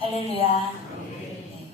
할렐루야. 네.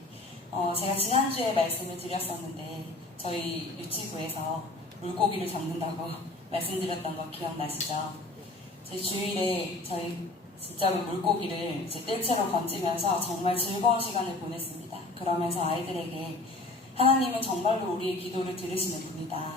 제가 지난주에 말씀을 드렸었는데 저희 유치부에서 물고기를 잡는다고 말씀드렸던 거 기억나시죠? 제 주일에 저희 진짜로 물고기를 이제 뜰채로 건지면서 정말 즐거운 시간을 보냈습니다. 그러면서 아이들에게 하나님은 정말로 우리의 기도를 들으시는 분이다.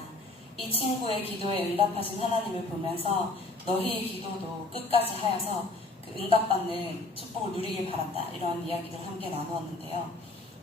이 친구의 기도에 응답하신 하나님을 보면서 너희의 기도도 끝까지 하여서 그 응답받는 축복을 누리길 바란다. 이런 이야기들을 함께 나누었는데요.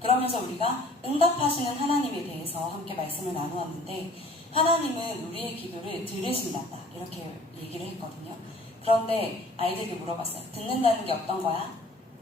그러면서 우리가 응답하시는 하나님에 대해서 함께 말씀을 나누었는데 하나님은 우리의 기도를 들으신단다. 이렇게 얘기를 했거든요. 그런데 아이들에게 물어봤어요. 듣는다는 게 어떤 거야?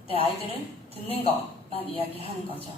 네, 아이들은 듣는 것만 이야기하는 거죠.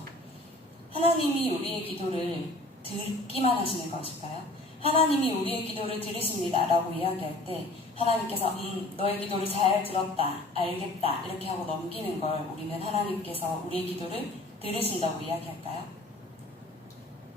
하나님이 우리의 기도를 듣기만 하시는 것일까요? 하나님이 우리의 기도를 들으십니다 라고 이야기할 때 하나님께서 너의 기도를 잘 들었다, 알겠다 이렇게 하고 넘기는 걸 우리는 하나님께서 우리의 기도를 들으신다고 이야기할까요?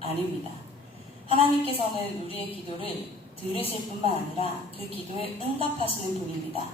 아닙니다. 하나님께서는 우리의 기도를 들으실 뿐만 아니라 그 기도에 응답하시는 분입니다.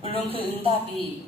물론 그 응답이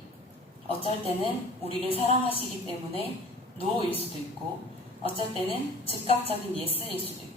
어쩔 때는 우리를 사랑하시기 때문에 노일 수도 있고 어쩔 때는 즉각적인 예스일 수도 있고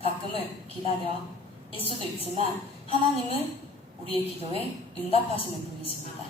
가끔은 기다려 일 수도 있지만 하나님은 우리의 기도에 응답하시는 분이십니다.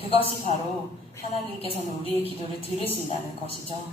그것이 바로 하나님께서는 우리의 기도를 들으신다는 것이죠.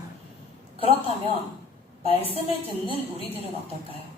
그렇다면 말씀을 듣는 우리들은 어떨까요?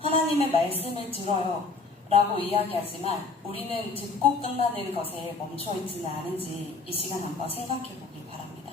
하나님의 말씀을 들어요 라고 이야기하지만 우리는 듣고 끝나는 것에 멈춰있지는 않은지 이 시간 한번 생각해 보길 바랍니다.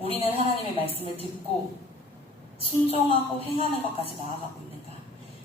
우리는 하나님의 말씀을 듣고 순종하고 행하는 것까지 나아가고 있는가?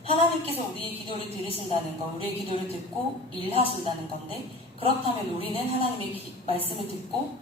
하나님께서 우리의 기도를 들으신다는 것, 우리의 기도를 듣고 일하신다는 건데 그렇다면 우리는 하나님의 말씀을 듣고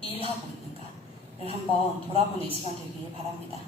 일하고 있는가를 한번 돌아보는 이 시간 되길 바랍니다.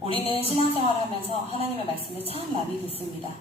우리는 신앙생활을 하면서 하나님의 말씀을 참 많이 듣습니다.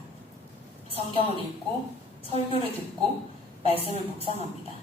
성경을 읽고 설교를 듣고 말씀을 묵상합니다.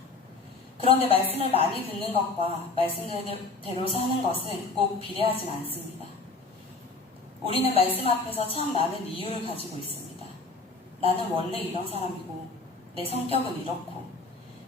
그런데 말씀을 많이 듣는 것과 말씀대로 사는 것은 꼭 비례하진 않습니다. 우리는 말씀 앞에서 참 많은 이유를 가지고 있습니다. 나는 원래 이런 사람이고 내 성격은 이렇고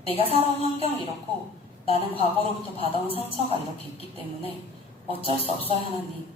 내가 살아온 환경이 이렇고 나는 과거로부터 받아온 상처가 이렇게 있기 때문에 어쩔 수 없어요 하나님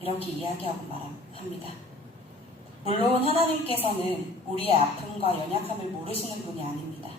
이렇게 이야기하고 말합니다. 물론 하나님께서는 우리의 아픔과 연약함을 모르시는 분이 아닙니다.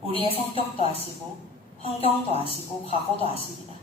우리의 성격도 아시고 환경도 아시고 과거도 아십니다.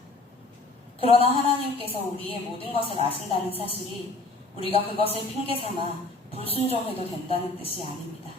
그러나 하나님께서 우리의 모든 것을 아신다는 사실이 우리가 그것을 핑계삼아 불순종해도 된다는 뜻이 아닙니다.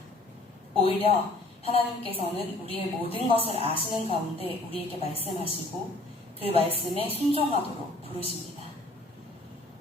오히려 하나님께서는 우리의 모든 것을 아시는 가운데 우리에게 말씀하시고 그 말씀에 순종하도록 부르십니다.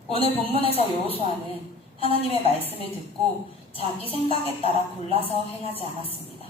오늘 본문에서 여호수아는 하나님의 말씀을 듣고 자기 생각에 따라 골라서 행하지 않았습니다.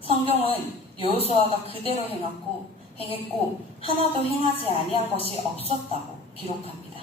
성경은 여호수아가 그대로 행했고 하나도 행하지 아니한 것이 없었다고 기록합니다.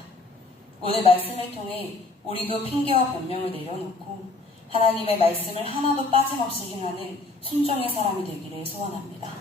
오늘 말씀을 통해 우리도 핑계와 변명을 내려놓고 하나님의 말씀을 하나도 빠짐없이 행하는 순종의 사람이 되기를 소원합니다.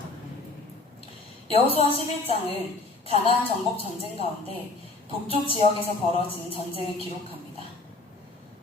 여호수아 11장은 가나안 정복 전쟁 가운데 북쪽 지역에서 벌어진 전쟁을 기록합니다.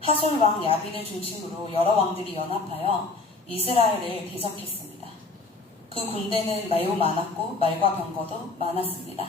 하솔 왕 야빈을 중심으로 여러 왕들이 연합하여 이스라엘을 대적했습니다. 그 군대는 매우 많았고 말과 병거도 많았습니다.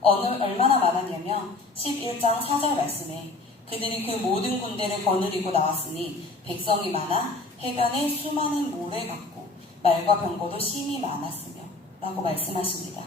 얼마나 많았냐면 11장 4절 말씀에 그들이 그 모든 군대를 거느리고 나왔으니 백성이 많아 해변에 수많은 모래 같고 말과 병거도 심히 많았으며 라고 말씀하십니다.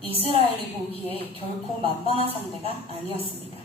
이스라엘이 보기에 결코 만만한 상대가 아니었습니다.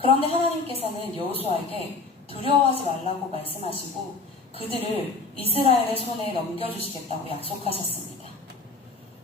그런데 하나님께서는 여호수아에게 두려워하지 말라고 말씀하시고 그들을 이스라엘의 손에 넘겨주시겠다고 약속하셨습니다.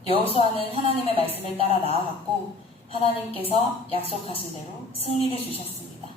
여호수아는 하나님의 말씀을 따라 나아갔고 하나님께서 약속하신 대로 승리를 주셨습니다.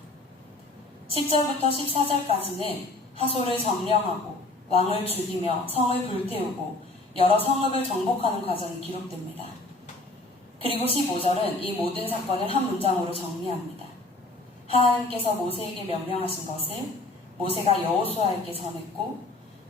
10절부터 14절까지는 하솔을 점령하고 왕을 죽이며 성을 불태우고 여러 성읍을 정복하는 과정이 기록됩니다. 그리고 15절은 이 모든 사건을 한 문장으로 정리합니다. 하나님께서 모세에게 명령하신 것을 모세가 여호수아에게 전했고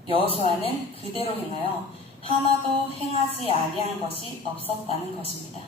여호수아는 그대로 행하여 하나도 행하지 아니한 것이 없었다는 것입니다.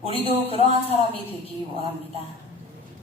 우리도 그러한 사람이 되기 원합니다.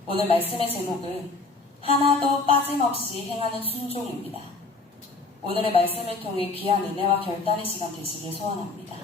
오늘 말씀의 제목은 하나도 빠짐없이 행하는 순종입니다. 오늘의 말씀을 통해 귀한 은혜와 결단의 시간 되시길 소원합니다.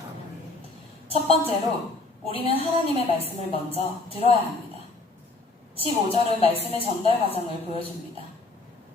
첫 번째로 우리는 하나님의 말씀을 먼저 들어야 합니다. 15절은 말씀의 전달 과정을 보여줍니다.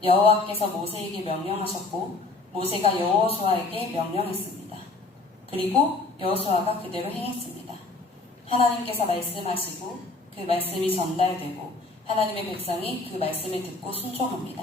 여호와께서 모세에게 명령하셨고 모세가 여호수아에게 명령했습니다. 그리고 여호수아가 그대로 행했습니다. 하나님께서 말씀하시고 그 말씀이 전달되고 하나님의 백성이 그 말씀을 듣고 순종합니다.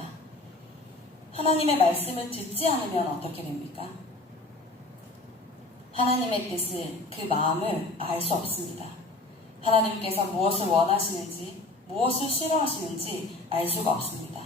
하나님의 말씀을 듣지 않으면 어떻게 됩니까? 하나님의 뜻을, 그 마음을 알 수 없습니다. 하나님께서 무엇을 원하시는지, 무엇을 싫어하시는지 알 수가 없습니다.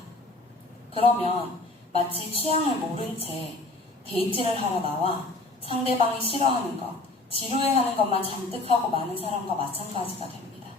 그러면 마치 취향을 모른 채 데이트를 하러 나와 상대방이 싫어하는 것, 지루해하는 것만 잔뜩 하고 많은 사람과 마찬가지가 됩니다.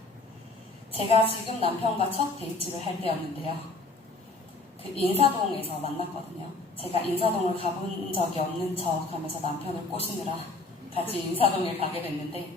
제가 지금 남편과 첫 데이트를 할 때였는데요. 그 인사동에서 만났거든요. 제가 인사동을 가본 적이 없는 척 하면서 남편을 꼬시느라 같이 인사동에 가게 됐는데,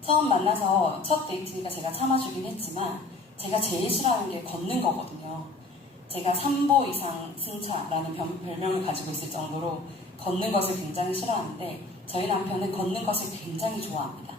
처음 만나서 첫 데이트니까 제가 참아주긴 했지만 제가 제일 싫어하는 게 걷는 거거든요. 제가 3보 이상 승차라는 별명을 가지고 있을 정도로 걷는 것을 굉장히 싫어하는데 저희 남편은 걷는 것을 굉장히 좋아합니다.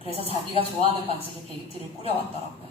그래서 자기가 좋아하는 방식의 데이트를 꾸려왔더라고요.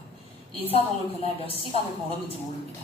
인사동을 그날 몇 시간을 걸었는지 모릅니다.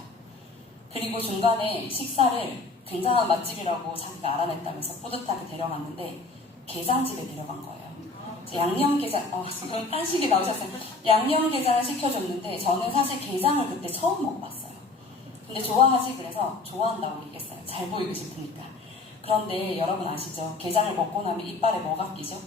그리고 중간에 식사를 굉장한 맛집이라고 자기가 알아냈다면서 뿌듯하게 데려갔는데 게장집에 데려간 거예요. 양념게장, 지금 한식이 나오셨어요. 양념게장을 시켜줬는데 저는 사실 게장을 그때 처음 먹어봤어요. 근데 좋아하지 그래서 좋아한다고 얘기했어요. 잘 보이고 싶으니까. 그런데 여러분 아시죠? 게장을 먹고 나면 이빨에 뭐가 끼죠?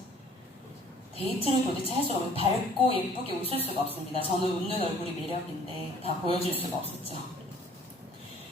데이트를 도대체 할 수가 없어요. 밝고 예쁘게 웃을 수가 없습니다. 저는 웃는 얼굴이 매력인데 다 보여줄 수가 없었죠.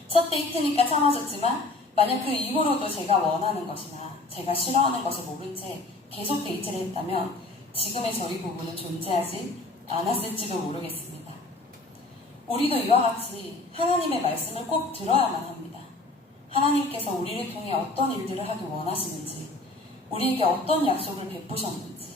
첫 데이트니까 참아줬지만 만약 그 이후로도 제가 원하는 것이나 제가 싫어하는 것을 모른 채 계속 데이트를 했다면 지금의 저희 부부는 존재하지 않았을지도 모르겠습니다. 우리도 이와 같이 하나님의 말씀을 꼭 들어야만 합니다. 하나님께서 우리를 통해 어떤 일들을 하기 원하시는지, 우리에게 어떤 약속을 베푸셨는지,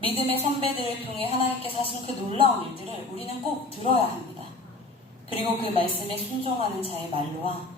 믿음의 선배들을 통해 하나님께서 하신 그 놀라운 일들을 우리는 꼭 들어야 합니다. 그리고 그 말씀에 순종하는 자의 말로와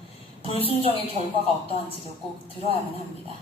불순종의 결과가 어떠한지도 꼭 들어야만 합니다.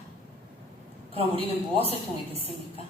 그럼 우리는 무엇을 통해 듣습니까?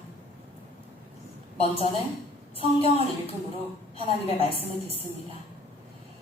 먼저는 성경을 읽음으로 하나님의 말씀을 듣습니다.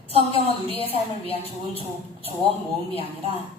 성경은 우리의 삶을 위한 좋은 조언 모음이 아니라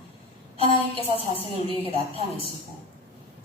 하나님께서 자신을 우리에게 나타내시고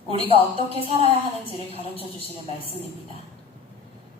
우리가 어떻게 살아야 하는지를 가르쳐 주시는 말씀입니다.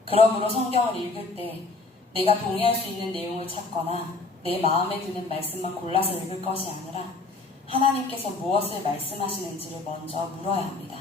그러므로 성경을 읽을 때 내가 동의할 수 있는 내용을 찾거나 내 마음에 드는 말씀만 골라서 읽을 것이 아니라 하나님께서 무엇을 말씀하시는지를 먼저 물어야 합니다.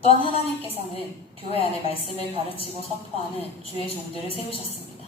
또한 하나님께서는 교회 안에 말씀을 가르치고 선포하는 주의 종들을 세우셨습니다.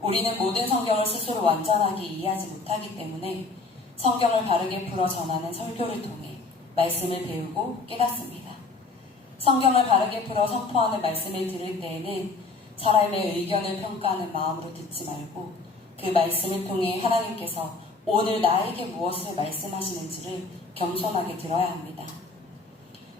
우리는 모든 성경을 스스로 완전하게 이해하지 못하기 때문에 성경을 바르게 풀어 전하는 설교를 통해 말씀을 배우고 깨닫습니다. 성경을 바르게 풀어 선포하는 말씀을 들을 때에는 사람의 의견을 평가하는 마음으로 듣지 말고 그 말씀을 통해 하나님께서 오늘 나에게 무엇을 말씀하시는지를 겸손하게 들어야 합니다.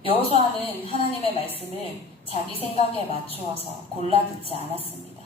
여호수아는 하나님의 말씀을 자기 생각에 맞추어서 골라 듣지 않았습니다.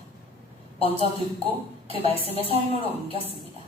먼저 듣고 그 말씀을 삶으로 옮겼습니다.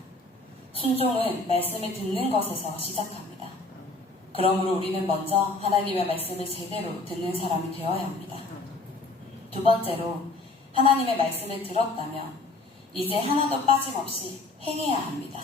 순종은 말씀을 듣는 것에서 시작합니다. 그러므로 우리는 먼저 하나님의 말씀을 제대로 듣는 사람이 되어야 합니다. 두 번째로 하나님의 말씀을 들었다면 이제 하나도 빠짐없이 행해야 합니다.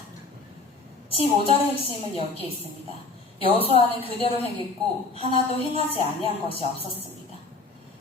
15절의 핵심은 여기에 있습니다. 여호수아는 그대로 행했고 하나도 행하지 아니한 것이 없었습니다.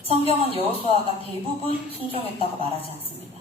성경은 여호수아가 대부분 순종했다고 말하지 않습니다.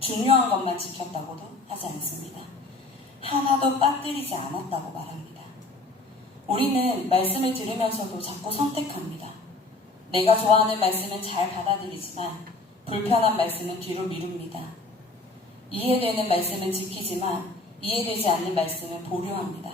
중요한 것만 지켰다고도 하지 않습니다. 하나도 빠뜨리지 않았다고 말합니다. 우리는 말씀을 들으면서도 자꾸 선택합니다. 내가 좋아하는 말씀은 잘 받아들이지만 불편한 말씀은 뒤로 미룹니다. 이해되는 말씀은 지키지만 이해되지 않는 말씀은 보류합니다.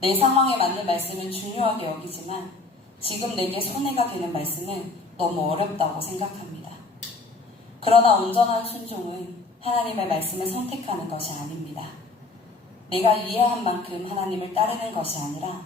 내 상황에 맞는 말씀은 중요하게 여기지만 지금 내게 손해가 되는 말씀은 너무 어렵다고 생각합니다. 그러나 온전한 순종은 하나님의 말씀을 선택하는 것이 아닙니다. 내가 이해한 만큼 하나님을 따르는 것이 아니라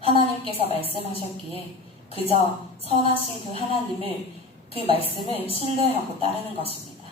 하나님께서 말씀하셨기에 그저 선하신 그 하나님을, 그 말씀을 신뢰하고 따르는 것입니다.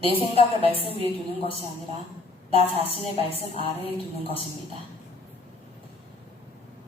내 생각을 말씀 위에 두는 것이 아니라 나 자신의 말씀 아래에 두는 것입니다.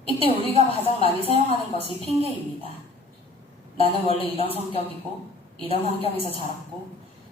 이때 우리가 가장 많이 사용하는 것이 핑계입니다. 나는 원래 이런 성격이고 이런 환경에서 자랐고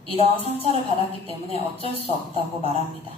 이런 상처를 받았기 때문에 어쩔 수 없다고 말합니다.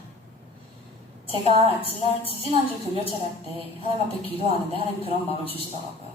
제가 지지난주 금요철학 때 하나님 앞에 기도하는데 하나님 그런 마음을 주시더라고요.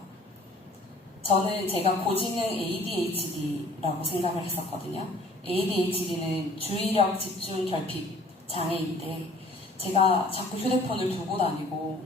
저는 제가 고지능 ADHD라고 생각을 했었거든요. ADHD는 주의력 집중 결핍 장애인데 제가 자꾸 휴대폰을 두고 다니고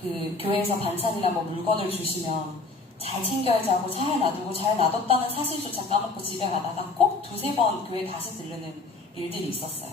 그 교회에서 반찬이나 뭐 물건을 주시면 잘 챙겨야지 하고 잘 놔두고 잘 놔뒀다는 사실조차 까먹고 집에 가다가 꼭 두세 번 교회 다시 들르는 일들이 있었어요.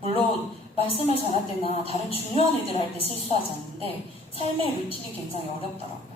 물론 말씀을 전할 때나 다른 중요한 일들을 할 때 실수하지 않는데 삶의 루틴이 굉장히 어렵더라고요.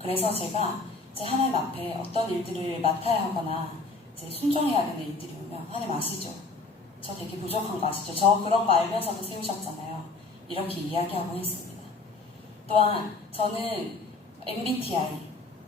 그래서 제가 이제 하나님 앞에 어떤 일들을 맡아야 하거나 이제 순종해야 되는 일들이 오면 하나님 아시죠? 저 되게 부족한 거 아시죠? 저 그런 거 알면서도 세우셨잖아요. 이렇게 이야기하고 했습니다. 또한 저는 MBTI,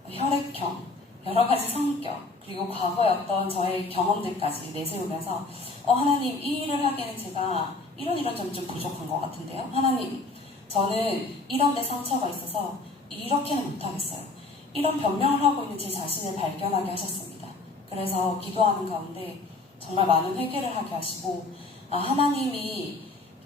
혈액형, 여러 가지 성격, 그리고 과거의 어떤 저의 경험들까지 내세우면서 하나님 이 일을 하기에는 제가 이런 점이 좀 부족한 것 같은데요. 하나님 저는 이런 데 상처가 있어서 이렇게는 못하겠어요. 이런 변명을 하고 있는 제 자신을 발견하게 하셨습니다. 그래서 기도하는 가운데 정말 많은 회개를 하게 하시고 하나님이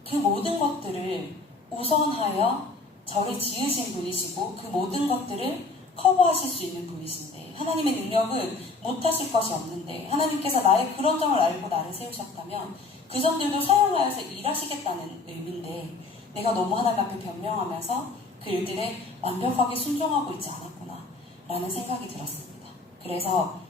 그 모든 것들을 우선하여 저를 지으신 분이시고 그 모든 것들을 커버하실 수 있는 분이신데 하나님의 능력은 못하실 것이 없는데 하나님께서 나의 그런 점을 알고 나를 세우셨다면 그 점들도 사용하여서 일하시겠다는 의미인데 내가 너무 하나님 앞에 변명하면서 그 일들에 완벽하게 순종하고 있지 않았구나 라는 생각이 들었습니다. 그래서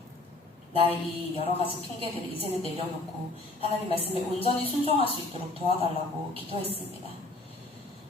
나의 이 여러 가지 핑계들을 이제는 내려놓고 하나님 말씀에 온전히 순종할 수 있도록 도와달라고 기도했습니다.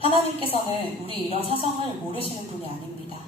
하나님께서는 우리 이런 사정을 모르시는 분이 아닙니다.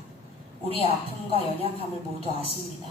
우리의 아픔과 연약함을 모두 아십니다.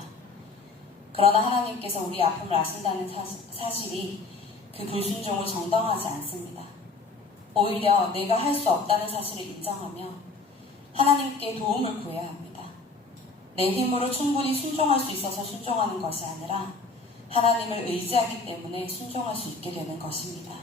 그러나 하나님께서 우리의 아픔을 아신다는 사실이 그 불순종을 정당하지 않습니다. 오히려 내가 할 수 없다는 사실을 인정하며 하나님께 도움을 구해야 합니다. 내 힘으로 충분히 순종할 수 있어서 순종하는 것이 아니라 하나님을 의지하기 때문에 순종할 수 있게 되는 것입니다.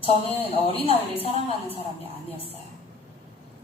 저는 어린아이를 사랑하는 사람이 아니었어요.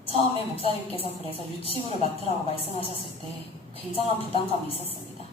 처음에 목사님께서 그래서 유치부를 맡으라고 말씀하셨을 때 굉장한 부담감이 있었습니다.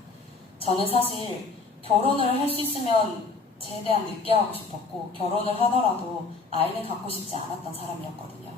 저는 사실 결혼을 할 수 있으면 최대한 늦게 하고 싶었고 결혼을 하더라도 아이는 갖고 싶지 않았던 사람이었거든요.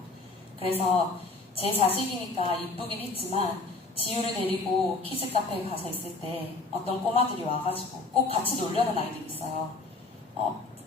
그래서 제 자식이니까 이쁘긴 했지만 지유를 데리고 키즈 카페에 가서 있을 때 어떤 꼬마들이 와가지고 꼭 같이 놀려는 아이들이 있어요.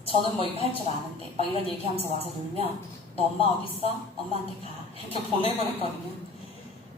저는 뭐 이거 할 줄 아는데 막 이런 얘기하면서 와서 놀면 너 엄마 어딨어? 엄마한테 가 이렇게 보내곤 했거든요.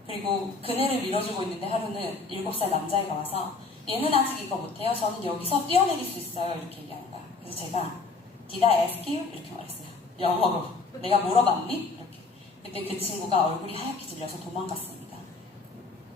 그리고 그네를 밀어주고 있는데 하루는 7살 남자애가 와서 얘는 아직 이거 못해요. 저는 여기서 뛰어내릴 수 있어요. 이렇게 얘기하는 거야. 그래서 제가 Did I ask you? 이렇게 말했어요. 영어로. 내가 물어봤니? 이렇게. 그때 그 친구가 얼굴이 하얗게 질려서 도망갔습니다.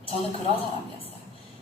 저는 그런 사람이었어요.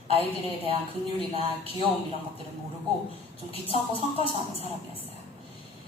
아이들에 대한 긍휼이나 귀여움 이런 것들을 모르고 좀 귀찮고 성가셔하는 사람이었어요.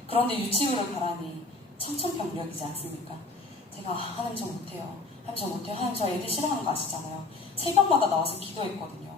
그런데 유치부를 가라니 천천병력이지 않습니까? 제가 하나님 저 못해요. 하나님 저 애들 싫어하는 거 아시잖아요. 새벽마다 나와서 기도했거든요.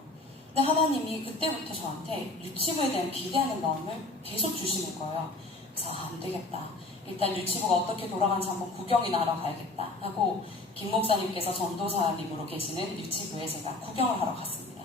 근데 하나님이 그때부터 저한테 유치부에 대한 기대하는 마음을 계속 주시는 거예요. 그래서 안 되겠다. 일단 유치부가 어떻게 돌아가는지 한번 구경이나 하러 가야겠다 하고 김 목사님께서 전도사님으로 계시는 유치부에 제가 구경을 하러 갔습니다.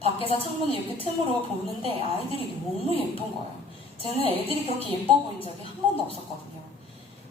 밖에서 창문을 이렇게 틈으로 보는데 아이들이 너무 예쁜 거예요. 저는 애들이 그렇게 예뻐 보인 적이 한 번도 없었거든요.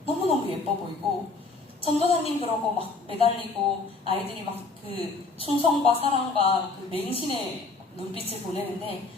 너무너무 예뻐 보이고 전도사님 그러고 막 매달리고 아이들이 막 그 충성과 사랑과 그 맹신의 눈빛을 보내는데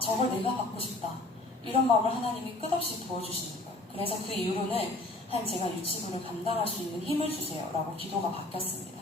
저걸 내가 받고 싶다. 이런 마음을 하나님이 끝없이 부어주시는 거예요. 그래서 그 이후로는 하나님 제가 유치부를 감당할 수 있는 힘을 주세요 라고 기도가 바뀌었습니다.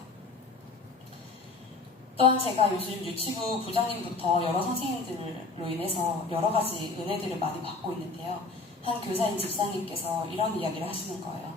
또한 제가 요즘 유치부 부장님부터 여러 선생님들로 인해서 여러 가지 은혜들을 많이 받고 있는데요. 한 교사인 집사님께서 이런 이야기를 하시는 거예요.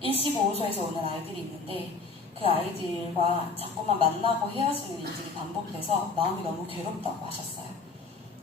일시보호소에서 오는 아이들이 있는데 그 아이들과 자꾸만 만나고 헤어지는 일들이 반복돼서 마음이 너무 괴롭다고 하셨어요.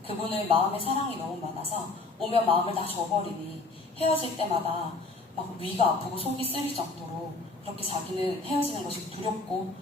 그분은 마음에 사랑이 너무 많아서 오면 마음을 다 줘버리니 헤어질 때마다 막 위가 아프고 속이 쓰릴 정도로 그렇게 자기는 헤어지는 것이 두렵고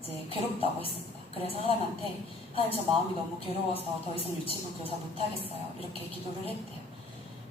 이제 괴롭다고 했습니다. 그래서 하나님한테 하나님 저 마음이 너무 괴로워서 더 이상 유치부 교사 못하겠어요. 이렇게 기도를 했대요.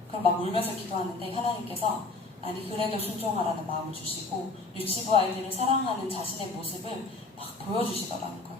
그럼 막 울면서 기도하는데 하나님께서 아니 그래도 순종하라는 마음을 주시고 유치부 아이들을 사랑하는 자신의 모습을 막 보여주시더라는 거예요.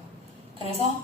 그래서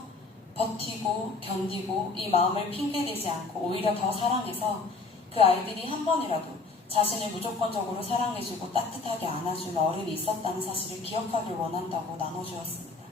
버티고 견디고 이 마음을 핑계대지 않고 오히려 더 사랑해서 그 아이들이 한 번이라도 자신을 무조건적으로 사랑해주고 따뜻하게 안아준 어른이 있었다는 사실을 기억하길 원한다고 나눠주었습니다.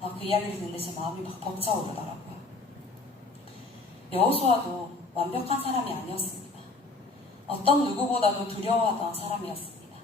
그 이야기를 듣는데 제 마음이 막 벅차오르더라고요. 여호수아도 완벽한 사람이 아니었습니다. 어떤 누구보다도 두려워하던 사람이었습니다.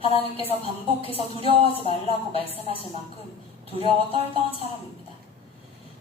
하나님께서 반복해서 두려워하지 말라고 말씀하실 만큼 두려워 떨던 사람입니다.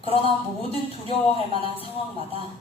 그러나 모든 두려워할 만한 상황마다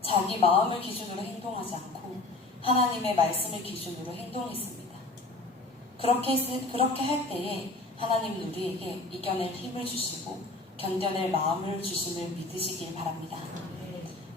자기 마음을 기준으로 행동하지 않고 하나님의 말씀을 기준으로 행동했습니다. 그렇게 할 때에 하나님은 우리에게 이겨낼 힘을 주시고 견뎌낼 마음을 주심을 믿으시길 바랍니다.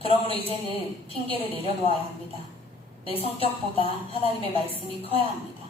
그러므로 이제는 핑계를 내려놓아야 합니다. 내 성격보다 하나님의 말씀이 커야 합니다.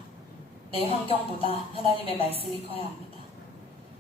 내 환경보다 하나님의 말씀이 커야 합니다.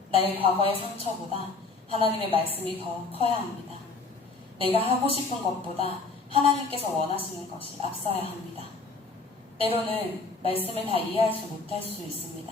나의 과거의 상처보다 하나님의 말씀이 더 커야 합니다. 내가 하고 싶은 것보다 하나님께서 원하시는 것이 앞서야 합니다. 때로는 말씀을 다 이해하지 못할 수 있습니다.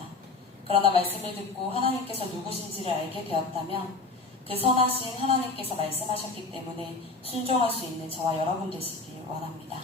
그러나 말씀을 듣고 하나님께서 누구신지를 알게 되었다면 그 선하신 하나님께서 말씀하셨기 때문에 순종할 수 있는 저와 여러분 되시길 원합니다.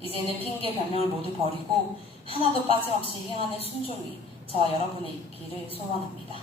이제는 핑계 변명을 모두 버리고 하나도 빠짐없이 행하는 순종이 저와 여러분의 있기를 소원합니다.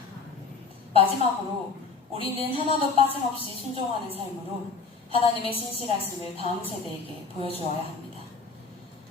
마지막으로 우리는 하나도 빠짐없이 순종하는 삶으로 하나님의 신실하심을 다음 세대에게 보여주어야 합니다.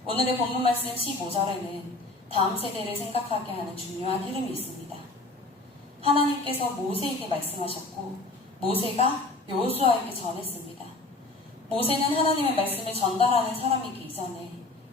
오늘의 본문 말씀 15절에는 다음 세대를 생각하게 하는 중요한 흐름이 있습니다. 하나님께서 모세에게 말씀하셨고 모세가 여호수아에게 전했습니다. 모세는 하나님의 말씀을 전달하는 사람이기 이전에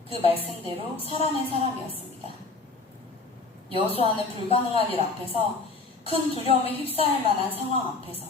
그 말씀대로 살아낸 사람이었습니다. 여호수아는 불가능한 일 앞에서 큰 두려움에 휩싸일 만한 상황 앞에서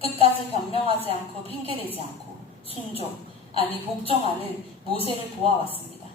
끝까지 변명하지 않고 핑계대지 않고 순종, 아니 복종하는 모세를 보아왔습니다.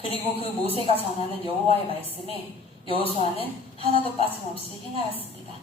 그리고 그 모세가 전하는 여호와의 말씀에 여호수아는 하나도 빠짐없이 행하였습니다.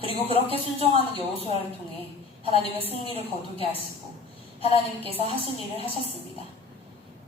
그리고 그렇게 순종하는 여호수아를 통해 하나님의 승리를 거두게 하시고 하나님께서 하신 일을 하셨습니다.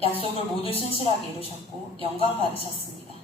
약속을 모두 신실하게 이루셨고 영광 받으셨습니다.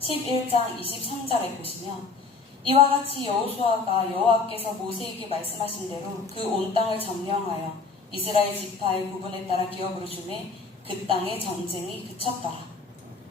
11장 23절에 보시면 이와 같이 여호수아가 여호와께서 모세에게 말씀하신 대로 그 온 땅을 점령하여 이스라엘 지파의 구분에 따라 기업으로 주매 그 땅에 전쟁이 그쳤더라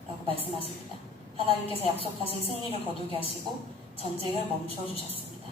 라고 말씀하십니다. 하나님께서 약속하신 승리를 거두게 하시고 전쟁을 멈추어 주셨습니다.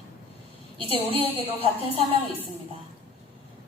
이제 우리에게도 같은 사명이 있습니다.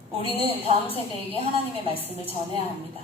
우리는 다음 세대에게 하나님의 말씀을 전해야 합니다.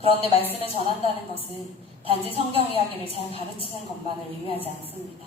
그런데 말씀을 전한다는 것은 단지 성경 이야기를 잘 가르치는 것만을 의미하지 않습니다.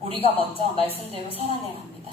우리가 먼저 말씀대로 살아내야 합니다.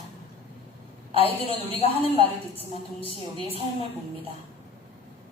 아이들은 우리가 하는 말을 듣지만 동시에 우리의 삶을 봅니다.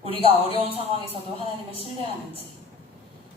우리가 어려운 상황에서도 하나님을 신뢰하는지,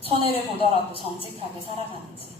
손해를 보더라도 정직하게 살아가는지,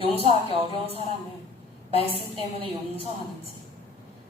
용서하기 어려운 사람을 말씀 때문에 용서하는지,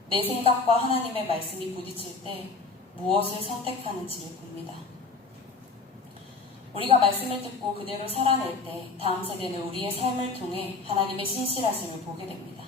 내 생각과 하나님의 말씀이 부딪힐 때 무엇을 선택하는지를 봅니다. 우리가 말씀을 듣고 그대로 살아낼 때 다음 세대는 우리의 삶을 통해 하나님의 신실하심을 보게 됩니다.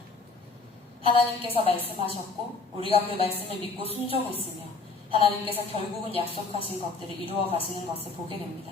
하나님께서 말씀하셨고 우리가 그 말씀을 믿고 순종했으며 하나님께서 결국은 약속하신 것들을 이루어 가시는 것을 보게 됩니다.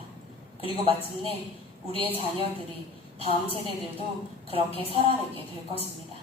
그리고 마침내 우리의 자녀들이 다음 세대들도 그렇게 살아내게 될 것입니다.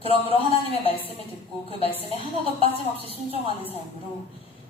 그러므로 하나님의 말씀을 듣고 그 말씀에 하나도 빠짐없이 순종하는 삶으로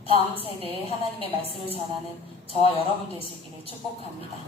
다음 세대에 하나님의 말씀을 전하는 저와 여러분 되시기를 축복합니다.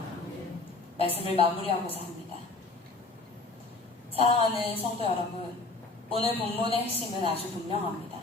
말씀을 마무리하고자 합니다. 사랑하는 성도 여러분, 오늘 본문의 핵심은 아주 분명합니다.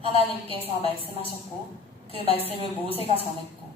하나님께서 말씀하셨고 그 말씀을 모세가 전했고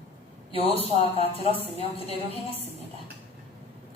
여호수아가 들었으며 그대로 행했습니다.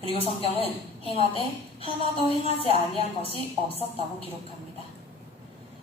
그리고 성경은 행하되 하나도 행하지 아니한 것이 없었다고 기록합니다.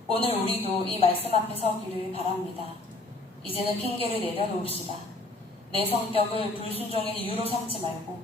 오늘 우리도 이 말씀 앞에 서기를 바랍니다. 이제는 핑계를 내려놓읍시다. 내 성격을 불순종의 이유로 삼지 말고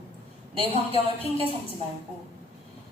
내 환경을 핑계 삼지 말고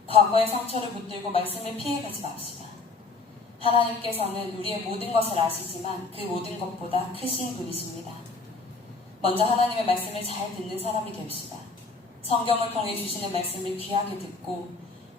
과거의 상처를 붙들고 말씀을 피해가지 맙시다. 하나님께서는 우리의 모든 것을 아시지만 그 모든 것보다 크신 분이십니다. 먼저 하나님의 말씀을 잘 듣는 사람이 됩시다. 성경을 통해 주시는 말씀을 귀하게 듣고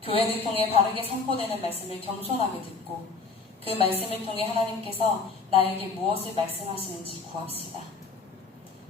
교회를 통해 바르게 선포되는 말씀을 겸손하게 듣고 그 말씀을 통해 하나님께서 나에게 무엇을 말씀하시는지 구합시다.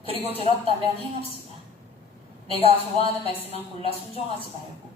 그리고 들었다면 행합시다. 내가 좋아하는 말씀만 골라 순종하지 말고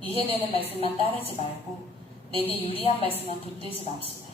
이해되는 말씀만 따르지 말고 내게 유리한 말씀만 붙들지 맙시다.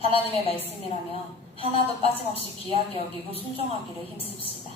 하나님의 말씀이라면 하나도 빠짐없이 귀하게 여기고 순종하기를 힘씁시다.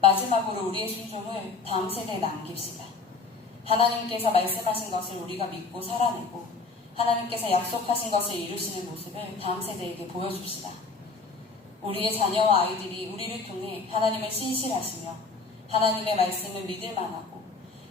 마지막으로 우리의 순종을 다음 세대에 남깁시다. 하나님께서 말씀하신 것을 우리가 믿고 살아내고 하나님께서 약속하신 것을 이루시는 모습을 다음 세대에게 보여줍시다. 우리의 자녀와 아이들이 우리를 통해 하나님을 신실하시며 하나님의 말씀을 믿을 만하고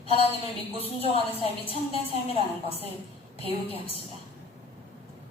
하나님을 믿고 순종하는 삶이 참된 삶이라는 것을 배우게 합시다.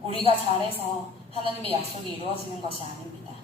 우리가 잘해서 하나님의 약속이 이루어지는 것이 아닙니다.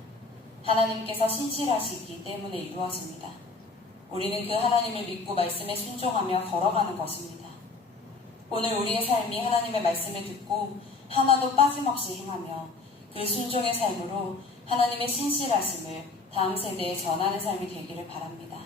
하나님께서 신실하시기 때문에 이루어집니다. 우리는 그 하나님을 믿고 말씀에 순종하며 걸어가는 것입니다. 오늘 우리의 삶이 하나님의 말씀을 듣고 하나도 빠짐없이 행하며 그 순종의 삶으로 하나님의 신실하심을 다음 세대에 전하는 삶이 되기를 바랍니다.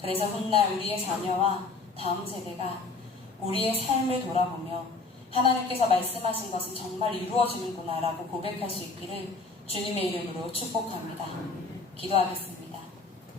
그래서 훗날 우리의 자녀와 다음 세대가 우리의 삶을 돌아보며 하나님께서 말씀하신 것은 정말 이루어지는구나 라고 고백할 수 있기를 주님의 이름으로 축복합니다. 기도하겠습니다.